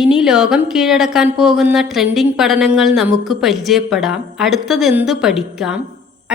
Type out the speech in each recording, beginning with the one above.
ഇനി ലോകം കീഴടക്കാൻ പോകുന്ന ട്രെൻഡിംഗ് പഠനങ്ങൾ നമുക്ക് പരിചയപ്പെടാം. അടുത്തതെന്ത് പഠിക്കാം?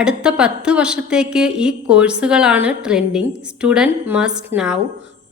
അടുത്ത 10 വർഷത്തേക്ക് ഈ കോഴ്സുകളാണ് ട്രെൻഡിംഗ്. Student must now.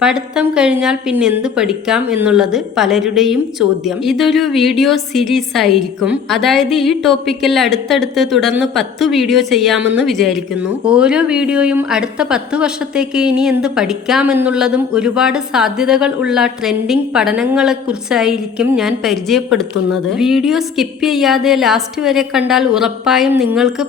പഠിത്തം കഴിഞ്ഞാൽ പിന്നെ എന്ത് പഠിക്കാം എന്നുള്ളത് പലരുടെയും ചോദ്യം. ഇതൊരു വീഡിയോ സീരീസ് ആയിരിക്കും. അതായത് ഈ ടോപ്പിക്കിൽ അടുത്തടുത്ത് തുടർന്ന് 10 വീഡിയോ ചെയ്യാമെന്ന് വിചാരിക്കുന്നു. ഓരോ വീഡിയോയും അടുത്ത 10 വർഷത്തേക്ക് ഇനി എന്ത് പഠിക്കാം എന്നുള്ളതും ഒരുപാട് സാധ്യതകൾ ഉള്ള ട്രെൻഡിംഗ് പഠനങ്ങളെ കുറിച്ചായിരിക്കും ഞാൻ പരിചയപ്പെടുത്തുന്നത്. വീഡിയോ സ്കിപ്പ് ചെയ്യാതെ ലാസ്റ്റ് വരെ കണ്ടാൽ ഉറപ്പായും നിങ്ങൾക്ക്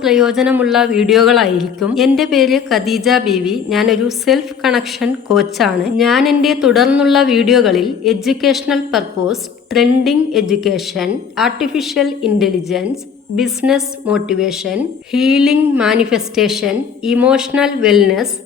പ്രയോജനമുള്ള വീഡിയോകളായിരിക്കും. എന്റെ പേര് ഖദീജ ബീവി. ഞാനൊരു സെൽഫ് കണക്ഷൻ കോച്ചാണ്. ഞാൻ എൻ്റെ തുടർന്നുള്ള വീഡിയോകളിൽ educational purpose, trending education, artificial intelligence, business motivation, healing manifestation, emotional wellness,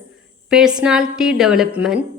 personality development,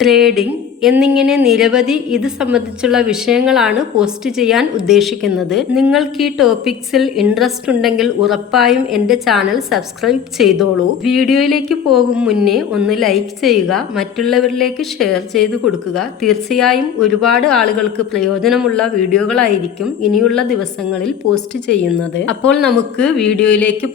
trading എന്നിങ്ങനെ നിരവധി ഇത് സംബന്ധിച്ചുള്ള വിഷയങ്ങളാണ് പോസ്റ്റ് ചെയ്യാൻ ഉദ്ദേശിക്കുന്നത്. നിങ്ങൾക്ക് ഈ ടോപ്പിക്സിൽ ഇൻട്രസ്റ്റ് ഉണ്ടെങ്കിൽ ഉറപ്പായും എൻ്റെ ചാനൽ സബ്സ്ക്രൈബ് ചെയ്തോളൂ. വീഡിയോയിലേക്ക് പോകും മുന്നേ ഒന്ന് ലൈക്ക് ചെയ്യുക, മറ്റുള്ളവരിലേക്ക് ഷെയർ ചെയ്ത് കൊടുക്കുക. തീർച്ചയായും ഒരുപാട് ആളുകൾക്ക് പ്രയോജനമുള്ള വീഡിയോകളായിരിക്കും ഇനിയുള്ള ദിവസങ്ങളിൽ പോസ്റ്റ് ചെയ്യുന്നത്. അപ്പോൾ നമുക്ക് വീഡിയോയിലേക്ക്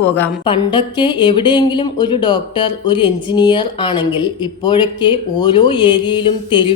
പോകാം. പണ്ടൊക്കെ എവിടെയെങ്കിലും ഒരു ഡോക്ടർ, ഒരു എഞ്ചിനീയർ ആണെങ്കിൽ ഇപ്പോഴൊക്കെ ഓരോ ഏരിയയിലും തെരുവിലും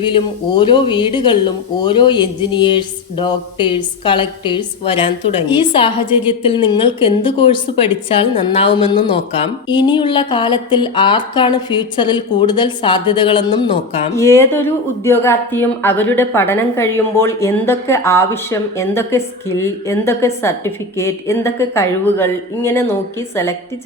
ഓരോ വീടുകളിലും ഓരോ എഞ്ചിനീയേഴ്സ്, ഡോക്ടേഴ്സ്, കളക്ടേഴ്സ് വരാൻ തുടങ്ങി. ഈ സാഹചര്യത്തിൽ നിങ്ങൾക്ക് എന്ത് കോഴ്സ് പഠിച്ചാൽ നന്നാവുമെന്ന് നോക്കാം. ഇനിയുള്ള കാലത്തിൽ ആർക്കാണ് ഫ്യൂച്ചറിൽ കൂടുതൽ സാധ്യതകളെന്നും നോക്കാം. ഏതൊരു ഉദ്യോഗാർത്ഥിയും അവരുടെ പഠനം കഴിയുമ്പോൾ എന്തൊക്കെ ആവശ്യം, എന്തൊക്കെ സ്കിൽ, എന്തൊക്കെ സർട്ടിഫിക്കറ്റ്, എന്തൊക്കെ കഴിവുകൾ ഇങ്ങനെ നോക്കി സെലക്ട്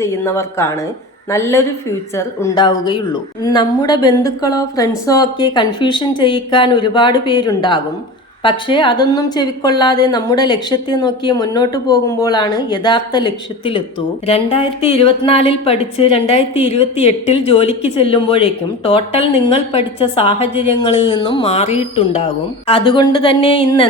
ചെയ്യുന്നവർക്കാണ് നല്ലൊരു ഫ്യൂച്ചർ ഉണ്ടാവുകയുള്ളൂ. നമ്മുടെ ബന്ധുക്കളോ ഫ്രണ്ട്സോ ഒക്കെ കൺഫ്യൂഷൻ ചെയ്യിക്കാൻ ഒരുപാട് പേരുണ്ടാകും. പക്ഷേ അതൊന്നും ചെവിക്കൊള്ളാതെ നമ്മുടെ ലക്ഷ്യത്തെ നോക്കി മുന്നോട്ട് പോകുമ്പോഴാണ് യഥാർത്ഥ ലക്ഷ്യത്തിലെത്തൂ. 2024 പഠിച്ച് 2028 ജോലിക്ക് ചെല്ലുമ്പോഴേക്കും ടോട്ടൽ നിങ്ങൾ പഠിച്ച സാഹചര്യങ്ങളിൽ നിന്നും മാറിയിട്ടുണ്ടാകും. അതുകൊണ്ട് തന്നെ ഇന്ന്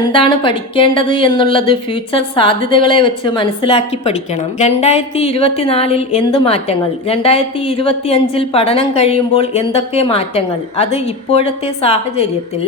എന്താണ് പഠിക്കേണ്ടത് എന്നുള്ളത് ഫ്യൂച്ചർ സാധ്യതകളെ വെച്ച് മനസ്സിലാക്കി പഠിക്കണം. 2024 എന്ത് മാറ്റങ്ങൾ, 2025 പഠനം കഴിയുമ്പോൾ എന്തൊക്കെ മാറ്റങ്ങൾ, അത് ഇപ്പോഴത്തെ സാഹചര്യത്തിൽ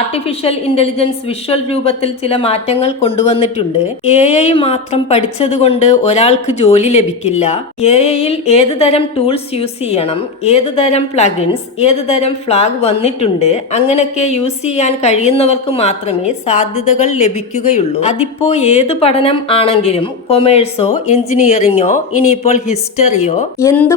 ആർട്ടിഫിഷ്യൽ ഇന്റലിജൻസ് വിഷ്വൽ രൂപത്തിൽ ചില മാറ്റങ്ങൾ കൊണ്ടുവന്നിട്ടുണ്ട്. AI മാത്രം പഠിച്ചതുകൊണ്ട് ഒരാൾക്ക് ജോലി ലഭിക്കില്ല. AIയിൽ ഏത് തരം ടൂൾസ് യൂസ് ചെയ്യണം, ഏത് തരം പ്ലഗിൻസ്, ഏത് തരം ഫ്ലാഗ് വന്നിട്ടുണ്ട്, അങ്ങനെയൊക്കെ യൂസ് ചെയ്യാൻ കഴിയുന്നവർക്ക് മാത്രമേ സാധ്യതകൾ ലഭിക്കുകയുള്ളൂ. അതിപ്പോ ഏത് പഠനം ആണെങ്കിലും, കൊമേഴ്സോ എഞ്ചിനീയറിങ്ങോ ഇനിയിപ്പോൾ ഹിസ്റ്ററിയോ എന്ത്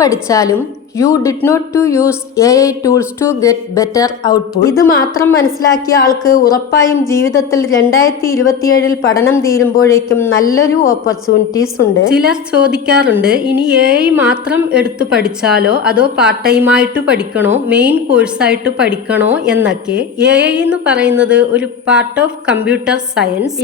പഠിച്ചാലും you did not to use AI tools to get better output. ഇത് മാത്രം മനസ്സിലാക്കിയ ആൾക്ക് ഉറപ്പായും ജീവിതത്തിൽ 2027 പഠനം തീരുമ്പോഴേക്കും നല്ലൊരു ഓപ്പർച്യൂണിറ്റീസ് ഉണ്ട്. ചിലർ ചോദിക്കാറുണ്ട്, ഇനി AI മാത്രം എടുത്ത് പഠിച്ചാലോ അതോ പാർട്ട് ടൈം ആയിട്ട് പഠിക്കണോ, മെയിൻ കോഴ്സായിട്ട് പഠിക്കണോ എന്നൊക്കെ. AI എന്ന് പറയുന്നത് ഒരു part of computer science.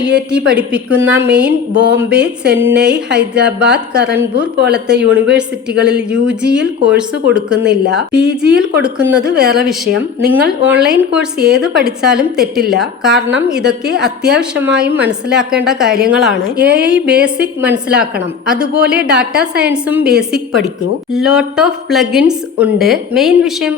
IIT പഠിപ്പിക്കുന്ന മെയിൻ ബോംബെ, ചെന്നൈ, ഹൈദരാബാദ്, കറൻപൂർ പോലത്തെ യൂണിവേഴ്സിറ്റികളിൽ UG കോഴ്സ് കൊടുക്കുന്നില്ല. PGയിൽ കൊടുക്കുന്നത് വേറെ വിഷയം. നിങ്ങൾ ഓൺലൈൻ കോഴ്സ് ഏത് പഠിച്ചാലും തെറ്റില്ല. കാരണം ഇതൊക്കെ അത്യാവശ്യമായും മനസ്സിലാക്കേണ്ട കാര്യങ്ങളാണ്. AI ബേസിക് മനസ്സിലാക്കണം. അതുപോലെ ഡാറ്റാ സയൻസും ബേസിക് പഠിക്കൂ. ലോട്ട് ഓഫ് പ്ലഗിൻസ് ഉണ്ട്. മെയിൻ വിഷയം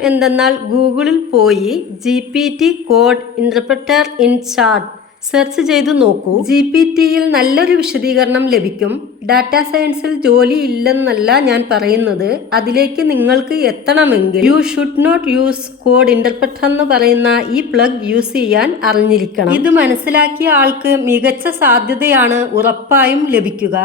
എന്തെന്നാൽ ഗൂഗിളിൽ പോയി GPT code interpreter in chart search ചെയ്തു നോക്കൂ. GPTയിൽ നല്ലൊരു വിശദീകരണം ലഭിക്കും. ഡാറ്റാ സയൻസിൽ ജോലി ഇല്ലെന്നല്ല ഞാൻ പറയുന്നത്. അതിലേക്ക് നിങ്ങൾക്ക് എത്തണമെങ്കിൽ you should not use code interpreter എന്ന് പറയുന്ന ഈ പ്ലഗ് യൂസ് ചെയ്യാൻ അറിഞ്ഞിരിക്കണം. ഇത് മനസ്സിലാക്കിയ ആൾക്ക് മികച്ച സാധ്യതയാണ് ഉറപ്പായും ലഭിക്കുക.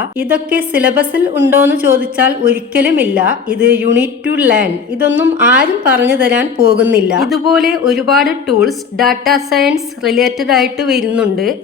ഇതൊക്കെ സിലബസിൽ ഉണ്ടോന്ന് ചോദിച്ചാൽ ഒരിക്കലും ഇല്ല. ഇത് യൂണിറ്റ് ടു ലേൺ. ഇതൊന്നും ആരും പറഞ്ഞു തരാൻ പോകുന്നില്ല. ഇതുപോലെ ഒരുപാട് ടൂൾസ് ഡാറ്റാ സയൻസ് റിലേറ്റഡ് ആയിട്ട് വരുന്നു.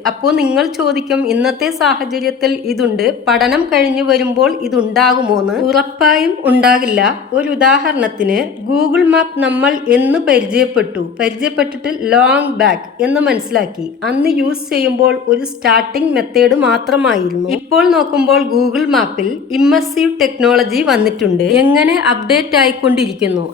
അപ്പോൾ നിങ്ങൾ ചോദിക്കും, ഇന്നത്തെ സാഹചര്യത്തിൽ ഇതുണ്ട്, പഠനം കഴിഞ്ഞു വരുമ്പോൾ ഇതുണ്ടാകുമോന്ന്? ഉറപ്പായും ഉണ്ടാകില്ല. ഒരു ഉദാഹരണത്തിന് ഗൂഗിൾ മാപ്പ് നമ്മൾ എന്ന് പരിചയപ്പെട്ടിട്ട് ലോങ് ബാക്ക് എന്ന് മനസ്സിലാക്കി. അന്ന് യൂസ് ചെയ്യുമ്പോൾ ഒരു സ്റ്റാർട്ടിംഗ് മെത്തേഡ് മാത്രമായിരുന്നു. ഇപ്പോൾ നോക്കുമ്പോൾ ഗൂഗിൾ മാപ്പിൽ ഇമ്മർസീവ് ടെക്നോളജി വന്നിട്ടുണ്ട്. എങ്ങനെ അപ്ഡേറ്റ് ആയിക്കൊണ്ടിരിക്കുന്നു.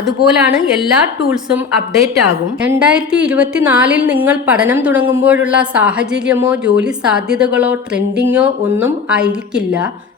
അതുപോലാണ് എല്ലാ ടൂൾസും അപ്ഡേറ്റ് ആകും. 2024 നിങ്ങൾ പഠനം തുടങ്ങുമ്പോഴുള്ള സാഹചര്യമോ ജോലി സാധ്യതകളോ ട്രെൻഡിങ്ങോ ഒന്നും ആയിരിക്കില്ല.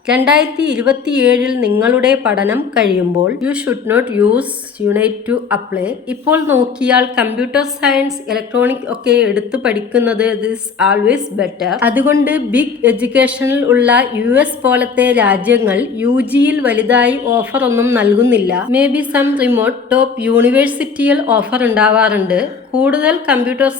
2027 നിങ്ങളുടെ പഠനം കഴിയുമ്പോൾ you should not use unit to apply. ഇപ്പോൾ നോക്കിയാൽ കമ്പ്യൂട്ടർ സയൻസ്, ഇലക്ട്രോണിക് ഒക്കെ എടുത്ത് പഠിക്കുന്നത് ദിസ് ആൾവേസ് ബെറ്റർ. അതുകൊണ്ട് ബിഗ് എഡ്യൂക്കേഷനിൽ ഉള്ള US പോലത്തെ രാജ്യങ്ങൾ UGയിൽ വലുതായി ഓഫർ ഒന്നും നൽകുന്നില്ല. Maybe some remote top യൂണിവേഴ്സിറ്റിയിൽ ഓഫർ ഉണ്ടാവാറുണ്ട്. കൂടുതൽ കമ്പ്യൂട്ടർ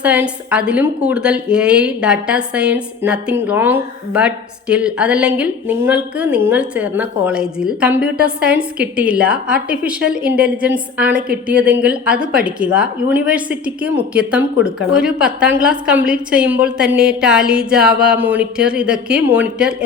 സയൻസ്, അതിലും കൂടുതൽ AI, data science, nothing wrong, but still അതല്ലെങ്കിൽ നിങ്ങൾക്ക് നിങ്ങൾ ചേർന്ന കോളേജിൽ കമ്പ്യൂട്ടർ സയൻസ് കിട്ടിയില്ല, ആർട്ടിഫിഷ്യൽ ഇന്റലിജൻസ് ആണ് കിട്ടിയതെങ്കിൽ അത് പഠിക്കുക. യൂണിവേഴ്സിറ്റിക്ക് മുഖ്യത്വം കൊടുക്കണം. ഒരു 10ാം ക്ലാസ് കംപ്ലീറ്റ് ചെയ്യുമ്പോൾ തന്നെ ടാലി, ജാവ, മോണിറ്റർ ഇതൊക്കെ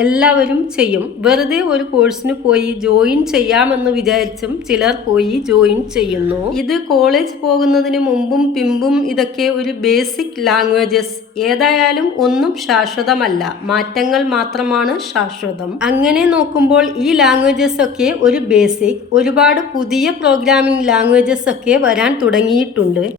എല്ലാവരും ചെയ്യും. വെറുതെ ഒരു കോഴ്സിന് പോയി ജോയിൻ ചെയ്യാമെന്ന് വിചാരിച്ചും ചിലർ പോയി ജോയിൻ ചെയ്യുന്നു. ഇത് കോളേജ് പോകുന്നതിന് മുമ്പും പിമ്പും ഇതൊക്കെ ഒരു ബേസിക് ലാംഗ്വേജസ്. ഏതായാലും ഒന്നും ശാശ്വതമല്ല, മാറ്റങ്ങൾ മാത്രമാണ് ശാശ്വതം. അങ്ങനെ നോക്കുമ്പോൾ ഈ ലാംഗ്വേജസ് ഒക്കെ ഒരു ബേസിക്. ഒരുപാട് പുതിയ പ്രോഗ്രാമിംഗ് ലാംഗ്വേജസ് ഒക്കെ വരാൻ തുടങ്ങിയിട്ടുണ്ട്.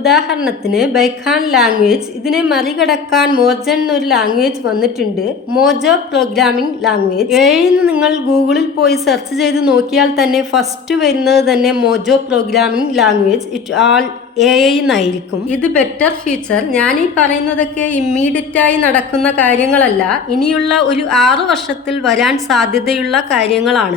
ഉദാഹരണത്തിന് ബൈഖാൻ ലാംഗ്വേജ്. ഇതിനെ മറികടക്കാൻ മോർജൻ ഒരു ലാംഗ്വേജ് വന്നിട്ടുണ്ട്, മോജോ പ്രോഗ്രാമിംഗ് ലാംഗ്വേജ്. ഏഴിന് നിങ്ങൾ ഗൂഗിളിൽ പോയി സെർച്ച് ചെയ്ത് നോക്കിയാൽ തന്നെ ഫസ്റ്റ് വരുന്നത് തന്നെ mojo programming language. It all AI എന്നായിരിക്കും. ഇത് ബെറ്റർ ഫീച്ചർ. ഞാൻ ഈ പറയുന്നതൊക്കെ ഇമ്മീഡിയറ്റ് ആയി നടക്കുന്ന കാര്യങ്ങളല്ല, ഇനിയുള്ള ഒരു 6 വർഷത്തിൽ വരാൻ സാധ്യതയുള്ള കാര്യങ്ങളാണ്.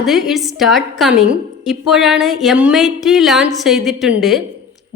അത് ഇറ്റ് സ്റ്റാർട്ട് കമ്മിങ്. ഇപ്പോഴാണ് MIT ലോഞ്ച് ചെയ്തിട്ടുണ്ട്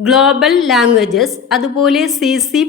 ഗ്ലോബൽ ലാംഗ്വേജസ്. അതുപോലെ CC++,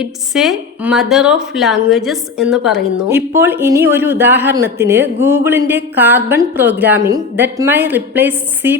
it's A mother of languages എന്ന് പറയുന്നു. ഇപ്പോൾ ഇനി ഒരു ഉദാഹരണത്തിന് ഗൂഗിളിന്റെ carbon programming that my replace C++.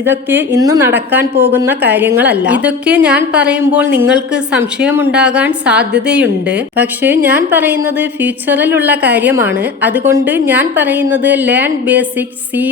ഇതൊക്കെ ഇന്ന് നടക്കാൻ പോകുന്ന കാര്യങ്ങളല്ല. ഇതൊക്കെ ഞാൻ പറയുമ്പോൾ നിങ്ങൾക്ക് സംശയമുണ്ടാകാൻ സാധ്യതയുണ്ട്. പക്ഷേ ഞാൻ പറയുന്നത് ഫ്യൂച്ചറിലുള്ള കാര്യമാണ്. അതുകൊണ്ട് ഞാൻ പറയുന്നത് ലേൺ ബേസിക് C++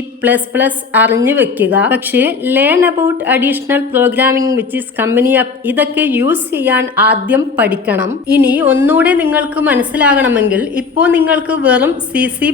അറിഞ്ഞു വെക്കുക. പക്ഷേ learn about additional programming which is company up. ഇതൊക്കെ യൂസ് ചെയ്യാൻ ആദ്യം പഠിക്കണം. ഇനി ഒന്നുകൂടെ നിങ്ങൾക്ക് മനസ്സിലാകണമെങ്കിൽ ഇപ്പോൾ നിങ്ങൾക്ക് വെറും CC+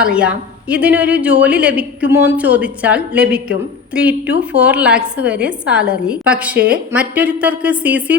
അറിയാം. ഇതിനൊരു ജോലി ലഭിക്കുമോ എന്ന് ചോദിച്ചാൽ ലഭിക്കും. 3 to 4 lakhs വരെ സാലറി. പക്ഷേ മറ്റൊരുത്തർക്ക് CC++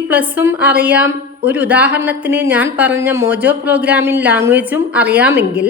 അറിയാം. ഒരു ഉദാഹരണത്തിന് ഞാൻ പറഞ്ഞ മോജോ പ്രോഗ്രാമിംഗ് ലാംഗ്വേജും അറിയാമെങ്കിൽ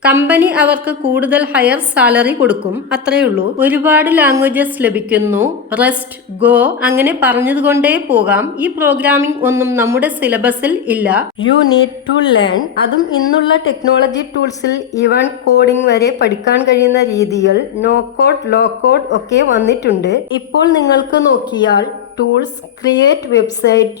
കമ്പനി അവർക്ക് കൂടുതൽ ഹയർ സാലറി കൊടുക്കും. അത്രയുള്ളൂ. ഒരുപാട് ലാംഗ്വേജസ് ലഭിക്കുന്നു. റെസ്റ്റ്, ഗോ അങ്ങനെ പറഞ്ഞതുകൊണ്ടേ പോകാം. ഈ പ്രോഗ്രാമിംഗ് ഒന്നും നമ്മുടെ സിലബസിൽ ഇല്ല. You need to learn. അതും ഇന്നുള്ള ടെക്നോളജി ടൂൾസിൽ ഈവൻ കോഡിംഗ് വരെ പഠിക്കാൻ കഴിയുന്ന രീതികൾ നോ കോഡ്, ലോ കോഡ് ഒക്കെ വന്നിട്ടുണ്ട്. ഇപ്പോൾ നിങ്ങൾക്ക് നോക്കിയാൽ tools, create website,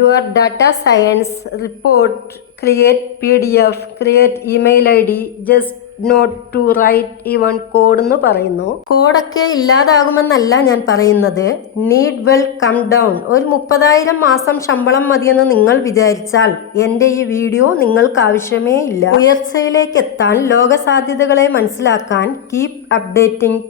your data science, report, create PDF, create email ID, just not to write even code എന്ന് പറയുന്നു. കോഡൊക്കെ ഇല്ലാതാകുമെന്നല്ല ഞാൻ പറയുന്നത്. Need well come down. ഒരു 30,000 മാസം ശമ്പളം മതിയെന്ന് നിങ്ങൾ വിചാരിച്ചാൽ എൻ്റെ ഈ വീഡിയോ നിങ്ങൾക്ക് ആവശ്യമേ ഇല്ല. ഉയർച്ചയിലേക്ക് എത്താൻ, ലോക സാധ്യതകളെ മനസ്സിലാക്കാൻ കീപ് അപ്ഡേറ്റിംഗ്,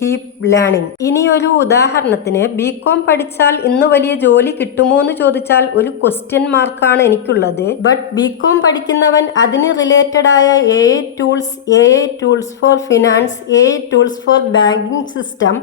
കീപ് ലേണിംഗ്. ഇനി ഒരു ഉദാഹരണത്തിന് BCom പഠിച്ചാൽ ഇന്ന് വലിയ ജോലി കിട്ടുമോ എന്ന് ചോദിച്ചാൽ ഒരു ക്വസ്റ്റ്യൻ മാർക്കാണ് എനിക്കുള്ളത്. ബട്ട് BCom പഠിക്കുന്നവൻ അതിന് റിലേറ്റഡ് ആയ AI tools four finance, AI tools for banking system,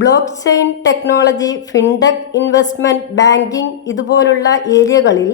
block chain technology, fintech, investment banking ഇതുപോലുള്ള ഏരിയകളിൽ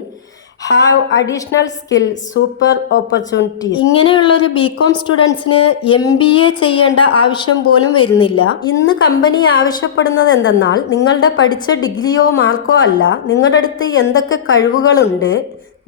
have additional skill, super opportunity. ഇങ്ങനെയുള്ളൊരു BCom സ്റ്റുഡൻസിന് MBA ചെയ്യേണ്ട ആവശ്യം പോലും വരുന്നില്ല. ഇന്ന് കമ്പനി ആവശ്യപ്പെടുന്നത് എന്തെന്നാൽ നിങ്ങളുടെ പഠിച്ച ഡിഗ്രിയോ മാർക്കോ അല്ല, നിങ്ങളുടെ അടുത്ത് എന്തൊക്കെ കഴിവുകളുണ്ട്.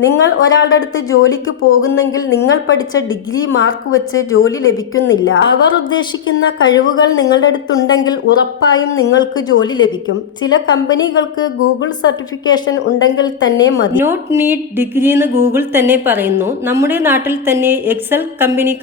നിങ്ങൾ ഒരാളുടെ അടുത്ത് ജോലിക്ക് പോകുന്നെങ്കിൽ നിങ്ങൾ പഠിച്ച ഡിഗ്രി മാർക്ക് വെച്ച് ജോലി ലഭിക്കുന്നില്ല. അവർ ഉദ്ദേശിക്കുന്ന കഴിവുകൾ നിങ്ങളുടെ അടുത്തുണ്ടെങ്കിൽ ഉറപ്പായും നിങ്ങൾക്ക് ജോലി ലഭിക്കും. ചില കമ്പനികൾക്ക് ഗൂഗിൾ സർട്ടിഫിക്കേഷൻ ഉണ്ടെങ്കിൽ തന്നെ മതി. നോട്ട് നീഡ് ഡിഗ്രി എന്ന് ഗൂഗിൾ തന്നെ പറയുന്നു. നമ്മുടെ നാട്ടിൽ തന്നെ Excel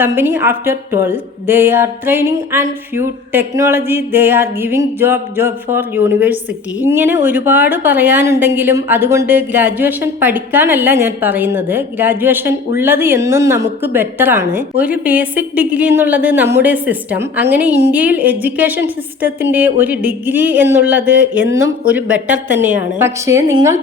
company after 12 they are training and few technology they are giving job for university. ഇങ്ങനെ ഒരുപാട് പറയാനുണ്ടെങ്കിലും അതുകൊണ്ട് ഗ്രാജുവേഷൻ പഠിക്കാനല്ല ഞാൻ പറയുന്നത്. ഗ്രാജുവേഷൻ ഉള്ളത് എന്നും നമുക്ക് ബെറ്റർ ആണ്. ഒരു ബേസിക് ഡിഗ്രി എന്നുള്ളത് നമ്മുടെ സിസ്റ്റം. അങ്ങനെ ഇന്ത്യയിൽ എഡ്യൂക്കേഷൻ സിസ്റ്റത്തിന്റെ ഒരു ഡിഗ്രി എന്നുള്ളത് എന്നും ഒരു ബെറ്റർ തന്നെയാണ്. പക്ഷേ നിങ്ങൾ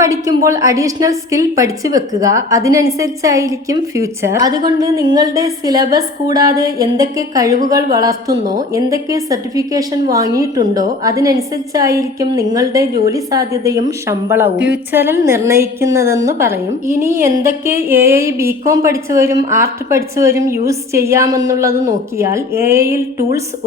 പഠിക്കുമ്പോൾ അഡീഷണൽ സ്കിൽ പഠിച്ചു വെക്കുക. അതിനനുസരിച്ചായിരിക്കും ഫ്യൂച്ചർ. അതുകൊണ്ട് നിങ്ങളുടെ സിലബസ് കൂടാതെ എന്തൊക്കെ കഴിവുകൾ വളർത്തുന്നോ, എന്തൊക്കെ സർട്ടിഫിക്കേഷൻ വാങ്ങിയിട്ടുണ്ടോ അതിനനുസരിച്ചായിരിക്കും നിങ്ങളുടെ ജോലി സാധ്യതയും ശമ്പളവും ഫ്യൂച്ചറിൽ നിർണയിക്കുന്നതെന്ന് പറയും. ഇനി ഇനി എന്തൊക്കെ AI BCom പഠിച്ചവരും ആർട്ട് പഠിച്ചവരും യൂസ് ചെയ്യാമെന്നുള്ളത് നോക്കിയാൽ AIയിൽ ടൂൾസ്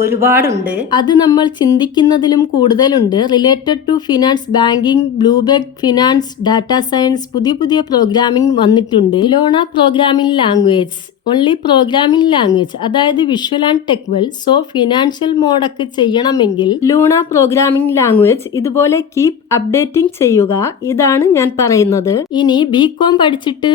ഒരുപാടുണ്ട്. അത് നമ്മൾ ചിന്തിക്കുന്നതിലും കൂടുതലുണ്ട്. Related to finance, banking, Bloomberg finance, data science, പുതിയ പ്രോഗ്രാമിംഗ് വന്നിട്ടുണ്ട്. ലോണ programming language, only programming language, അതായത് visual and textual. So financial മോഡൊക്കെ ചെയ്യണമെങ്കിൽ ലൂണ പ്രോഗ്രാമിംഗ് ലാംഗ്വേജ് ഇതുപോലെ കീപ് അപ്ഡേറ്റിംഗ് ചെയ്യുക. ഇതാണ് ഞാൻ പറയുന്നത്. ഇനി BCom പഠിച്ചിട്ട്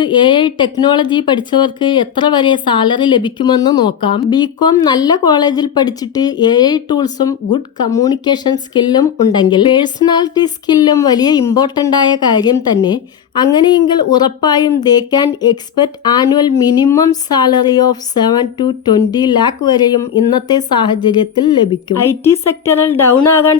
AI ടെക്നോളജി പഠിച്ചവർക്ക് എത്ര വരെ സാലറി ലഭിക്കുമെന്ന് നോക്കാം. BCom നല്ല കോളേജിൽ പഠിച്ചിട്ട് AI ടൂൾസും ഗുഡ് കമ്മ്യൂണിക്കേഷൻ സ്കില്ലും ഉണ്ടെങ്കിൽ പേഴ്സണാലിറ്റി സ്കില്ലും വലിയ ഇമ്പോർട്ടൻ്റ് ആയ കാര്യം തന്നെ. അങ്ങനെയെങ്കിൽ ഉറപ്പായും they can expect annual minimum salary of 7 to 20 lakh വരെയും ഇന്നത്തെ സാഹചര്യത്തിൽ ലഭിക്കും. IT സെക്ടറിൽ ഡൗൺ ആകാൻ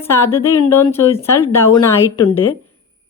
സാധ്യതയുണ്ടോയെന്ന് ചോദിച്ചാൽ ഡൗൺ ആയിട്ടുണ്ട്.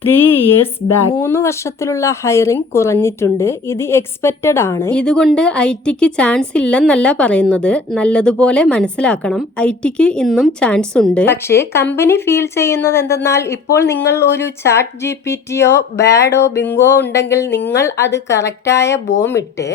3 years ബാക്ക് 3 വർഷത്തിലുള്ള ഹയറിംഗ് കുറഞ്ഞിട്ടുണ്ട്. ഇത് എക്സ്പെക്റ്റഡ് ആണ്. ഇതുകൊണ്ട് IT-ക്ക് ചാൻസ് ഇല്ലെന്നല്ല പറയുന്നത്. നല്ലതുപോലെ മനസ്സിലാക്കണം, IT-ക്ക് ഇന്നും ചാൻസ് ഉണ്ട്. പക്ഷേ കമ്പനി ഫീൽ ചെയ്യുന്നത് എന്തെന്നാൽ ഇപ്പോൾ നിങ്ങൾ ഒരു ചാറ്റ് GPT-യോ ബാഡോ ബിങ്കോ ഉണ്ടെങ്കിൽ നിങ്ങൾ അത് കറക്റ്റായ ബോം ഇട്ട്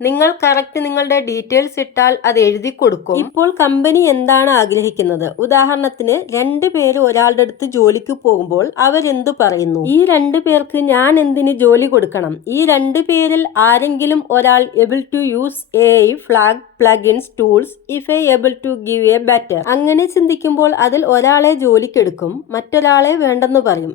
നിങ്ങൾ കറക്റ്റ് നിങ്ങളുടെ ഡീറ്റെയിൽസ് ഇട്ടാൽ അത് എഴുതി കൊടുക്കും. ഇപ്പോൾ കമ്പനി എന്താണ് ആഗ്രഹിക്കുന്നത്? ഉദാഹരണത്തിന് 2 പേര് ഒരാളുടെ അടുത്ത് ജോലിക്ക് പോകുമ്പോൾ അവരെന്തു പറയുന്നു? ഈ 2 പേർക്ക് ഞാൻ എന്തിന് ജോലി കൊടുക്കണം? ഈ 2 പേരിൽ ആരെങ്കിലും ഒരാൾ able to use AI flag plugins tools if able to give a better. അങ്ങനെ ചിന്തിക്കുമ്പോൾ അതിൽ ഒരാളെ ജോലിക്കെടുക്കും, മറ്റൊരാളെ വേണ്ടെന്ന് പറയും.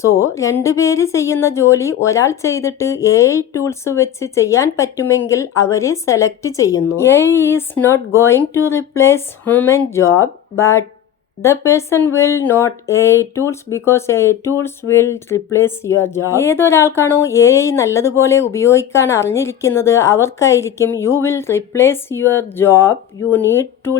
സോ 2 പേര് ചെയ്യുന്ന ജോലി ഒരാൾ ചെയ്തിട്ട് AI ടൂൾസ് വെച്ച് ചെയ്യാൻ പറ്റുമെങ്കിൽ അവരെ സെലക്ട് ചെയ്യുന്നു. AI is not going to replace human job, but the person will not AI tools because AI tools will replace your job. ഏതൊരാൾക്കാണോ AI നല്ലതുപോലെ ഉപയോഗിക്കാൻ അറിഞ്ഞിരിക്കുന്നത് അവർക്കായിരിക്കും you will replace your job. You need to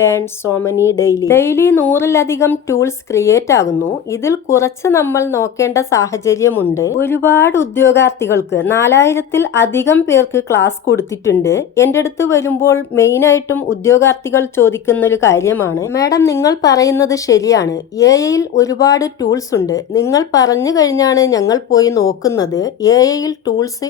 learn so many daily 100-ലധികം tools create ആകുന്നു. ഇതിൽ കുറച്ച് നമ്മൾ നോക്കേണ്ട സാഹചര്യമുണ്ട്. ഒരുപാട് ഉദ്യോഗാർത്ഥികൾക്ക് 4000-ൽ അധികം പേർക്ക് ക്ലാസ് കൊടുത്തിട്ടുണ്ട്. എൻ്റെ അടുത്ത് വരുമ്പോൾ മെയിനായിട്ടും ഉദ്യോഗാർത്ഥികൾ ചോദിക്കുന്ന ഒരു കാര്യമാണ്, മാഡം നിങ്ങൾ പറയുന്നത് ശരിയാണ്, AIയിൽ ഒരുപാട് ടൂൾസ് ഉണ്ട്, നിങ്ങൾ പറഞ്ഞു കഴിഞ്ഞാണ് ഞങ്ങൾ പോയി നോക്കുന്നത് AIയിൽ ടൂൾസ്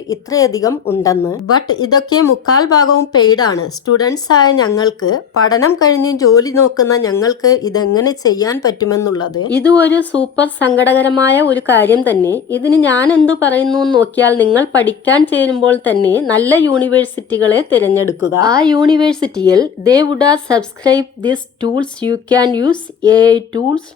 ഇത്രയധികം ഉണ്ടെന്ന്. ബട്ട് ഇതൊക്കെ 3/4 ഭാഗവും പെയ്ഡ് ആണ്. സ്റ്റുഡൻസ് ആയ ഞങ്ങൾക്ക്, പഠനം കഴിഞ്ഞ് ജോലി നോക്കുന്ന ഞങ്ങൾക്ക് ഇതെങ്ങനെ ചെയ്യാൻ പറ്റുമെന്നുള്ളത് ഇത് ഒരു സൂപ്പർ സങ്കടകരമായ ഒരു കാര്യം തന്നെ. ഇതിന് ഞാൻ എന്തു പറയുന്നു നോക്കിയാൽ നിങ്ങൾ പഠിക്കാൻ ചേരുമ്പോൾ തന്നെ നല്ല യൂണിവേഴ്സിറ്റികളെ തിരഞ്ഞെടുക്കുക. ആ യൂണിവേഴ്സിറ്റിയിൽ they would have subscribe these tools you can use AI tools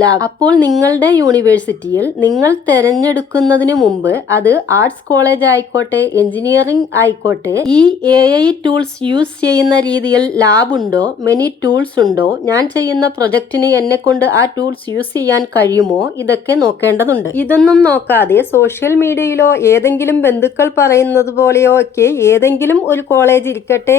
lab. അപ്പോൾ നിങ്ങളുടെ യൂണിവേഴ്സിറ്റിയിൽ നിങ്ങൾ തിരഞ്ഞെടുക്കുന്നതിന് മുമ്പ് അത് ആർട്സ് കോളേജ് ആയിക്കോട്ടെ എഞ്ചിനീയറിംഗ് ആയിക്കോട്ടെ ഈ AI ടൂൾസ് യൂസ് ചെയ്യുന്ന രീതിയിൽ ലാബ് ഉണ്ടോ, മെനി ടൂൾസ് ഉണ്ടോ, ഞാൻ ചെയ്യുന്ന പ്രൊജക്റ്റിന് എന്നെ കൊണ്ട് ആ ടൂൾസ് യൂസ് ചെയ്യാൻ കഴിയുമോ, ഇതൊക്കെ നോക്കേണ്ടതുണ്ട്. ഇതൊന്നും നോക്കാതെ സോഷ്യൽ മീഡിയയിലോ ഏതെങ്കിലും ബന്ധുക്കൾ പറയുന്നത് പോലെയോ ഒക്കെ ഏതെങ്കിലും ഒരു കോളേജ് ഇരിക്കട്ടെ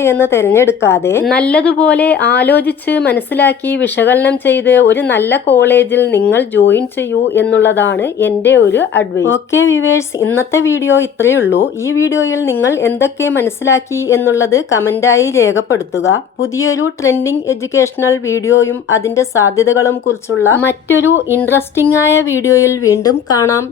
എന്ന് തിരഞ്ഞെടുക്കാതെ നല്ലതുപോലെ ആലോചിച്ച് മനസ്സിലാക്കി വിശകലനം ചെയ്ത് ഒരു നല്ല കോളേജിൽ നിങ്ങൾ ജോയിൻ ചെയ്യൂ എന്നുള്ളതാണ് എൻ്റെ ഒരു അഡ്വൈസ്. ഓക്കെ വ്യൂവേഴ്സ്, ഇന്നത്തെ വീഡിയോ ഇത്രയേ ഉള്ളൂ. ഈ വീഡിയോയിൽ നിങ്ങൾ എന്തൊക്കെ മനസ്സിലാക്കി എന്നുള്ളത് കമന്റായി രേഖപ്പെടുത്തുക. പുതിയൊരു ട്രെൻഡിങ് എഡ്യൂക്കേഷണൽ വീഡിയോയും അതിൻ്റെ സാധ്യതകളും കുറിച്ചുള്ള മറ്റൊരു ഇൻട്രസ്റ്റിംഗ് ആയ വീഡിയോയിൽ വീണ്ടും കാണാം.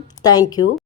താങ്ക്